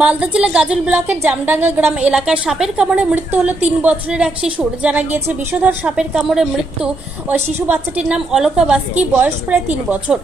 মালদা জেলা গাজল ব্লকের জামডাঙ্গা গ্রাম এলাকায় সাপের কামড়ে মৃত্যু হলো ৩ বছরের এক শিশুর। জানা গিয়েছে বিষধর সাপের কামড়ে মৃত্যু ওই শিশু বাচ্চাটির নাম অলকা বাস্কি, বয়স প্রায় ৩ বছর।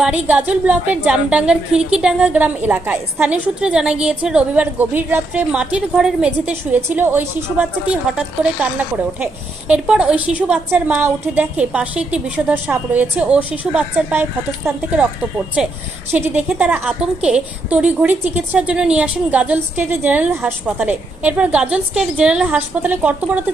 বাড়ি গাজল ব্লকের জামডাঙ্গার খিড়কিডাঙ্গা গ্রাম এলাকায়। স্থানীয় সূত্রে জানা গিয়েছে রবিবার গভীর রাত্রে মাটির ঘরের মেঝেতে শুয়েছিল ওই শিশু বাচ্চাটি হঠাৎ করে কান্না করে ওঠে। এরপর ওই শিশু বাচ্চার মা উঠে দেখে পাশে একটি বিষধর সাপ রয়েছে ও শিশু বাচ্চার পায়ে ক্ষতস্থান থেকে রক্ত পড়ছে। সেটি দেখে তারা আতঙ্কে তড়িঘড়ি চিকিৎসার জন্য নিয়ে আসেন গাজল স্টেট জেনারেল হাসপাতালে। এরপর গাজল স্টেট জেনারেল হাসপাতালে কর্তব্যরত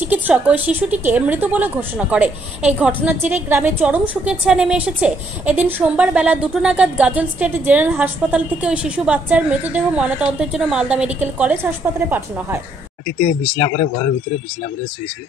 চিকিৎসক ওই শিশুটিকে মৃত বলে ঘোষণা করে। এই ঘটনার জেরে গ্রামে চরম শোকের ছায়া নেমে এসেছে। এদিন সোমবার বেলা 2টো নাগাদ গাজল স্টেট জেনারেল হাসপাতাল থেকে ওই শিশু বাচ্চার মৃতদেহ ময়নাতদন্তের জন্য মালদা মেডিকেল কলেজ হাসপাতালে পাঠানো হয়। মাটিতে বিছনা করে ঘরের ভিতরে বিছনা করে শুয়েছিল।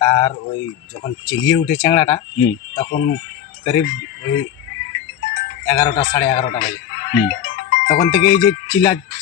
তার ওই যখন চিলিয়ে উঠে চ্যাংড়াটা তখন করিব ওই 11টা সাড়ে 11টা বাজে। তখন থেকে এই যে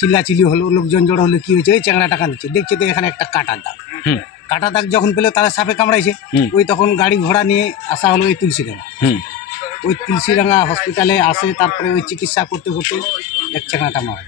চিল্লাচিল্লি হলো, লোকজন জড়ো হলো, কি হয়েছে, ওই চ্যাংড়াটা কাঁদছে, দেখছে তো এখানে একটা কাটা দাগ যখন পেলো তারা সাপে কামড়াইছে। ওই তখন গাড়ি ঘোড়া নিয়ে আসা হলো ওই তুলসীডাঙ্গা। ওই তুলসীডাঙ্গা হসপিটালে আসে, তারপরে ওই চিকিৎসা করতে করতে এক চ্যাংড়াটা মারা।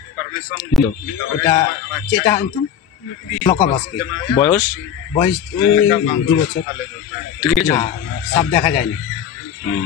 ওটা যেটা একদম অলকা বাস্কি। বয়স ওই 2 বছর। সাপ দেখা যায়নি।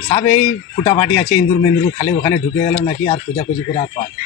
সাপ এই ফুটাফাটি আছে, ইন্দুর মেন্দুর খালে ওখানে ঢুকে গেল নাকি, আর খোঁজাখুঁজি করে আর পাওয়া যায়।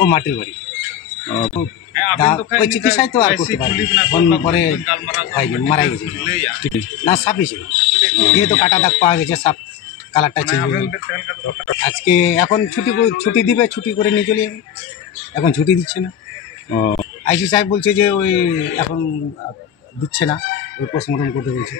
ও মাটির বাড়ি। ওই চিকিৎসায় তো আর করতে পারি পরে হয়নি, মারা গেছে না, সাপই ছিল। যেহেতু কাটা দাগ পাওয়া গেছে, সাপ কালারটা চেঞ্জ হয়ে গেল। আজকে এখন ছুটি দিবে, ছুটি করে নিয়ে চলে যাবে। এখন ছুটি দিচ্ছে না। আইসি সাহেব বলছে যে ওই এখন দিচ্ছে না, ওই পোস্টমর্টম করতে বলছে।